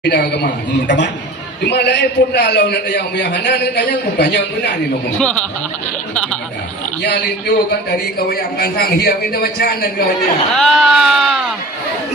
Dah agama. Teman. Di mana pun dalau nak tayang muyahana nak tayang bukannya benar ni nombor. Ya lindu kan dari kawayangan sang hiam ini bacaan dan kau dia.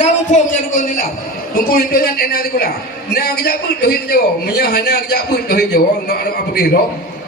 Nama formnya dukun ni lah. Dukun itu yang enak tu lah. Nak kerja apa tu hit jauh. Muyahana kerja apa tu hit jauh. Nak apa dia tu?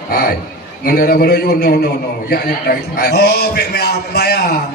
Hai. Ngandara baru you no. Ya dah. Oh, pek maya.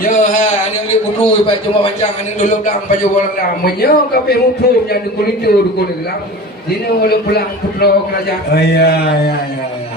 Ya ha, ni dia buku ibat cuma macam ni dulu dang baju orang dah. Menyo kape mupu nya dukun itu dukun dalam. Dina boleh pulang putra kerajaan. Oh ya.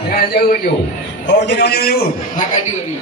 Ya jauh je. Oh, jadi you. Hak ada ni.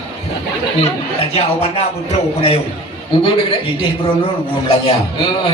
Tadi awan dah betul pun ayo. Buku dia dek. Ini beronor mau belajar.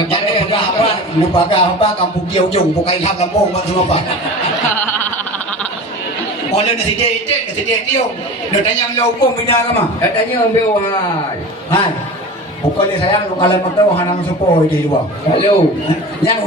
Jadi pegang apa? Lupa apa kampung dia ujung bukan ilham Lampung macam apa. Oleh nasi dia tiung. Nak tanya yang hukum bina agama. Tanya ambil hai. Hai. Bukan dia sayang kalau kalau tahu hanam sepo dia dua. Kalau Yang